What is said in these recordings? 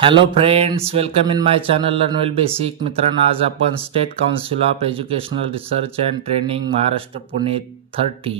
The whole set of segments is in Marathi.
Hello friends, welcome in my channel learn well basic. मित्रांनो, आज आपण state council of educational research and training Maharashtra Pune 30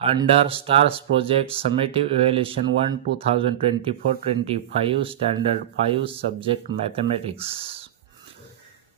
under stars project summative evaluation 1 2024-25 standard 5 subject mathematics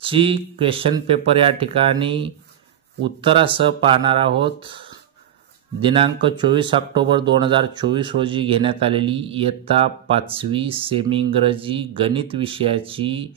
ची क्वेश्चन पेपर या ठिकाणी उत्तरासह पाहणार आहोत. दिनांक 24 ऑक्टोबर 2024 रोजी घेण्यात आलेली इयत्ता 5वी सेमी इंग्रजी गणित विषयाची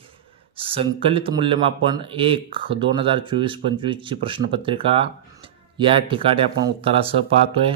संकलित मूल्यमापन 1 2024-25 ची प्रश्नपत्रिका या ठिकाणी आपण उत्तरासह पाहतोय.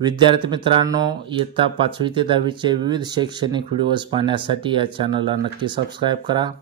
विद्यार्थी मित्रांनो, इयत्ता 5वी ते 10वी चे विविध शैक्षणिक व्हिडिओज पाहण्यासाठी या चॅनलला नक्की सबस्क्राइब करा.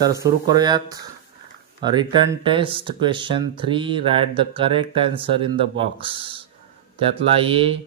तर सुरू करूयात. Written test question 3, write the correct answer in the box. त्यातला A,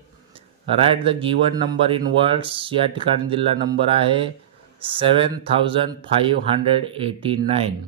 write the given number in words. या ठिकाणी दिलेला नंबर आहे 7589.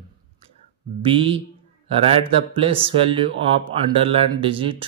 B, write the place value of underline digit.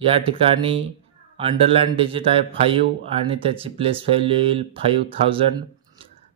या ठिकाणी अंडरलाइन डिजिट आहे 5 आणि त्याची प्लेस व्हॅल्यू येईल 5000.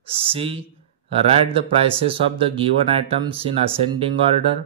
C, write the prices of the given items in ascending order.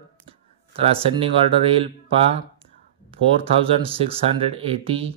तर असेंडिंग ऑर्डर येईल पहा 4680,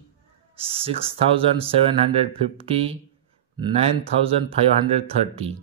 6750, 9530.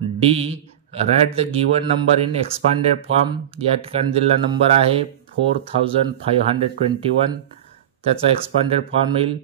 D, write the given number in expanded form. या ठिकाणी दिलेला नंबर आहे 4521. त्याचा एक्सपांडेड फॉर्म येईल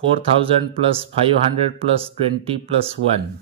4000 + 500 + 20 + 1.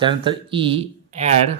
त्यानंतर ई, ॲड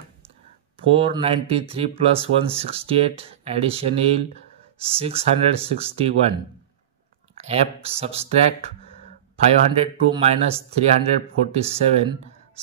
493 + 168. ॲडिशन येईल 661. F, subtract 502 - 347.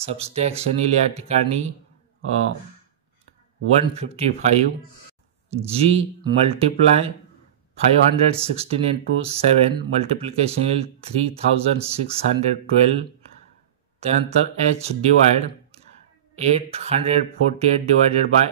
सबस्ट्रॅक्शन येईल या ठिकाणी 155. जी, मल्टिप्लाय 516 × 7. मल्टिप्लिकेशन येईल 3612. त्यानंतर एच, डिवाइड 848 /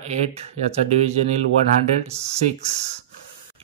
8. याचा डिव्हिजन येईल 106.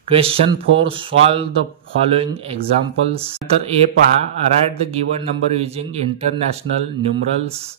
Question 4, solve the following examples. तर ए पहा, right the given number using international numerals.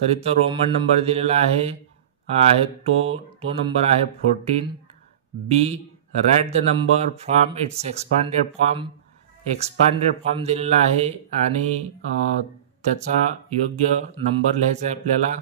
तर इथं रोमन नंबर दिलेला आहे तो नंबर आहे 14. B, write the number from its expanded form. Expanded form दिलेला आहे आणि त्याचा योग्य नंबर लिहायचा आहे आपल्याला.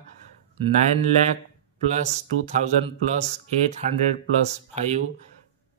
9 लाख + 2000 + 800 + 5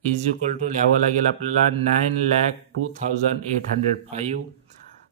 इज इक्वल टू लिहावं लागेल आपल्याला 9,02,805.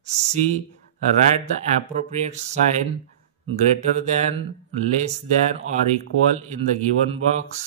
C, write the appropriate sign greater than, less than or equal in the given box.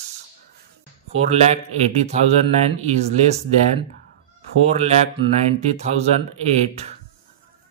4,80,009 is less than 4,90,008.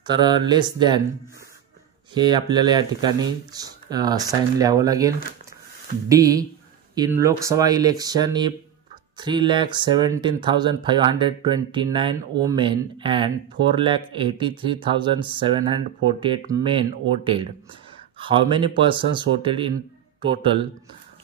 तर लेस दॅन हे आपल्याला या ठिकाणी साइन लिहावं लागेल. D, in Lok Sabha election if 3,17,529 women and 4,83,748 men voted. How many persons voted in total?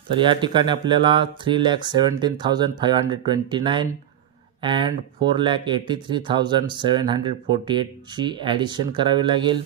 तर या ठिकाणी आपल्याला 3,17,529 and 4,83,748 ची ॲडिशन करावी लागेल.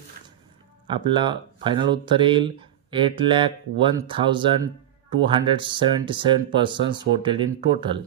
आपला फायनल उत्तर येईल 8,01,277 persons voted in total.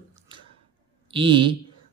E,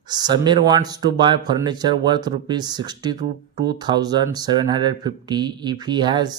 Samir wants to buy furniture worth ₹62,750 if he has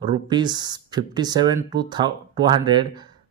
₹57,200.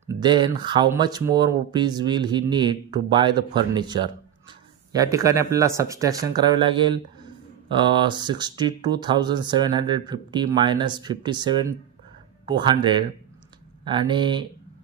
then how much more rupees will he need to buy the furniture? या ठिकाणी आपल्याला सबस्ट्रॅक्शन करावे लागेल. 62,750 - 57,200 आणि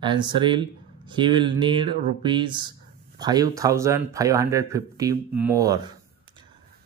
आन्सर येईल he will need ₹5,550 more.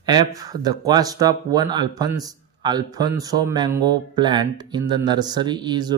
F, the cost of one Alfonso mango plant in the nursery is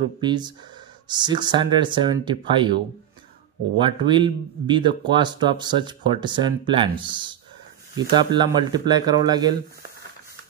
₹675. What will be the cost of such 47 plants? इथं आपल्याला मल्टिप्लाय करावं लागेल,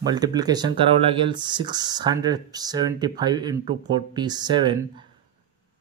मल्टिप्लिकेशन करावं लागेल 675 × 47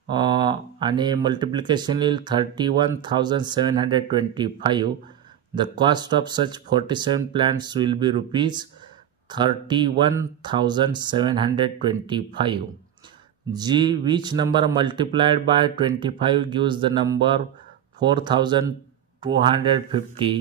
आणि मल्टिप्लिकेशन येईल 31,725. The cost of such 47 plants will be 31,725. G. Which number multiplied by 25 gives the number 4,250?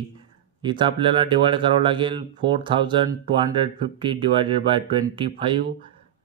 इथं आपल्याला डिवाइड करावं लागेल. 4,250 divided by 25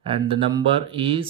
and the number is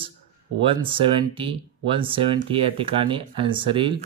170. 170 या ठिकाणी आन्सर येईल.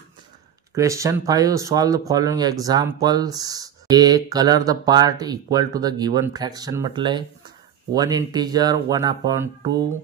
Question 5. Solve the following examples. A. Color the part equal to the given fraction म्हटलंय. 1 integer 1/2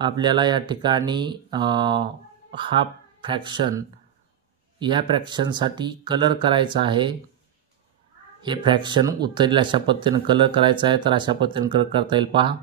आपल्याला या ठिकाणी हा फ्रॅक्शन या फ्रॅक्शनसाठी कलर करायचा आहे. हे फ्रॅक्शन उतरेल अशा पद्धतीने कलर करायचा आहे. तर अशा पद्धतीने कलर करता येईल पहा.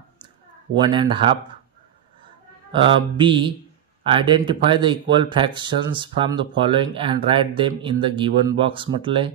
1.5. B. Identify the equal fractions from the following and write them in the given box म्हटलंय.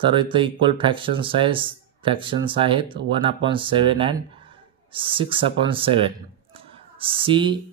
तर इथं इक्वल फ्रॅक्शन्स आहेत 1/7 and 6/7. C.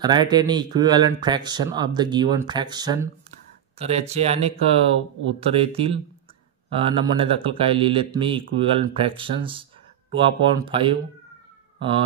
Write any equivalent fraction of the given fraction. तर याचे अनेक उत्तर येतील. नमुन्यादाखल काय लिहिलेत मी. Equivalent fractions 2/5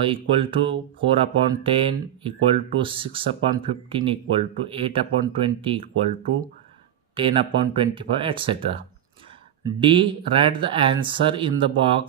equal to 4/10 equal to 6/15 equal to 8/20 equal to 10/25 etc. D. Write the answer in the box.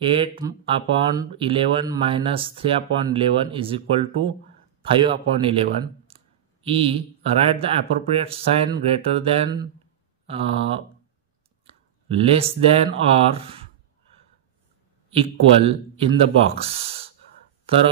8/11 minus 3/11 is equal to 5/11. E. Write the appropriate sign greater than, less than or equal in the box. तर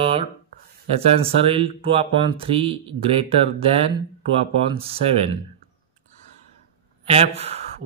याचा आन्सर येईल 2/3 greater than 2/7. F.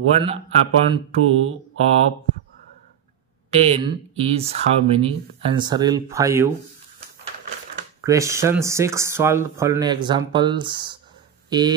1/2 of 10 is how many? Answer is 5. Question 6. Solve the following examples. A.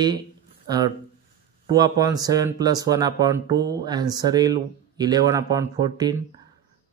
2/7 plus 1/2. Answer is 11/14.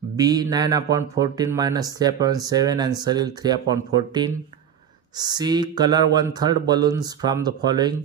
B. 9/14 minus 3/7. Answer is 3/14. C. Color 1/3 balloons from the following.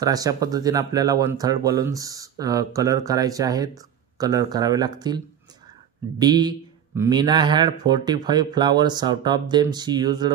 तर अशा पद्धतीने आपल्याला 1/3 बलून्स कलर करायचे आहेत. कलर करावे लागतील. D. Meena had 45 flowers. Out of them she used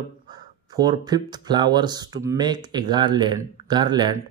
4/5 flowers to make a garland.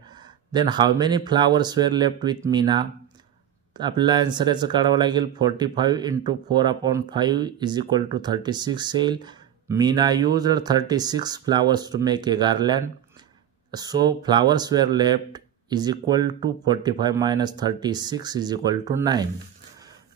Then how many flowers were left with Meena? आपल्याला आन्सर याचं काढावं लागेल. 45 into 4/5 is equal to 36 येईल. Meena used 36 flowers to make a garland. So flowers were left is equal to 45 minus 36 is equal to 9.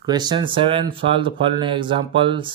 Question 7. Solve the following examples.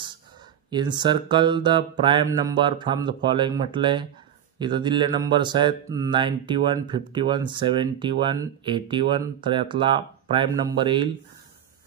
Encircle the prime number from the following म्हटलंय. इथं दिलेले नंबर्स आहेत 91, 51, 71, 81. तर यातला प्राईम नंबर येईल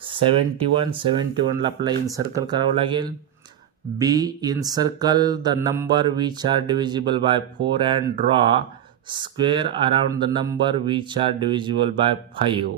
71. 71ला आपल्याला इन्सर्कल करावं लागेल. B. Encircle the number which are divisible by 4 and draw square around the number which are divisible by 5.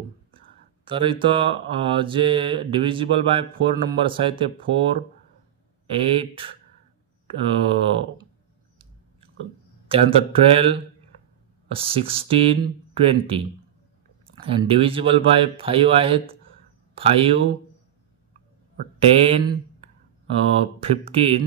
तर इथं जे डिव्हिजिबल बाय 4 नंबर्स आहेत ते 4, 8, त्यानंतर 12, 16, 20 and डिव्हिजिबल बाय 5 आहेत 5, 10, 15,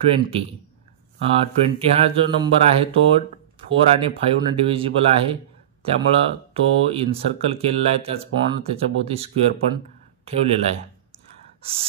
20. 20 हा जो नंबर आहे तो 4 आणि 5 ने डिव्हिजिबल आहे. त्यामुळं तो इन्सर्कल केलेला आहे. त्याचप्रमाणे त्याच्याभोवती स्क्वेअर पण ठेवलेला आहे. C.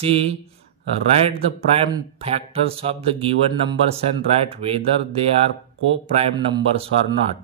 Write the prime factors of the given numbers and write whether they are co-prime numbers or not.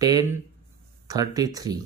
10, 33.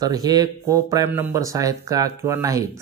तर हे co-prime numbers आहेत का किंवा नाहीत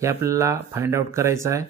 हे आपल्याला फाइंड आउट करायचं आहे.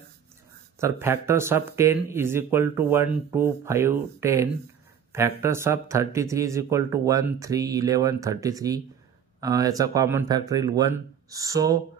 तर factors of 10 is equal to 1, 2, 5, 10. Factors of 33 is equal to 1, 3, 11, 33. याचा कॉमन फॅक्टर येईल 1. So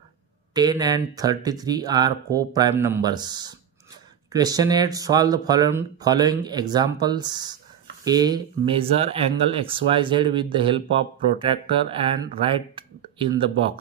10 and 33 are co-prime numbers. Question 8. Solve the following examples. A. Measure angle XYZ with the help of protractor and write in the box.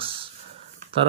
तर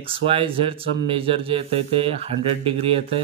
XYZचं मेजर जे येते ते 100 डिग्री येते.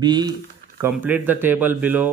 B. Complete the table below.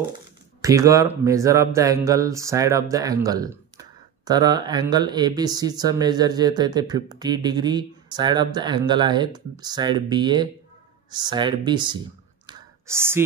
Figure measure of the angle, side of the angle. तर अँगल ABCचं मेजर जे येते ते 50 degree. Side of the angle आहेत side BA, side BC. C.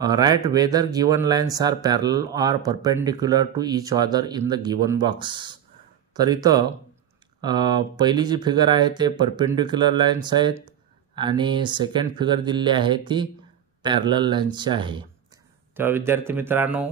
Write whether given lines are parallel or perpendicular to each other in the given box. तर इथं पहिली जी फिगर आहे ते परपेंडिक्युलर लाईन्स आहेत आणि सेकंड फिगर दिलेली आहे ती पॅरलल लाईन्सची आहे. तेव्हा विद्यार्थी मित्रांनो,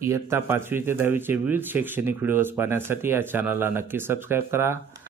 इयत्ता 5वी ते 10वीचे विविध शैक्षणिक व्हिडिओज पाहण्यासाठी या चॅनलला नक्की सबस्क्राईब करा.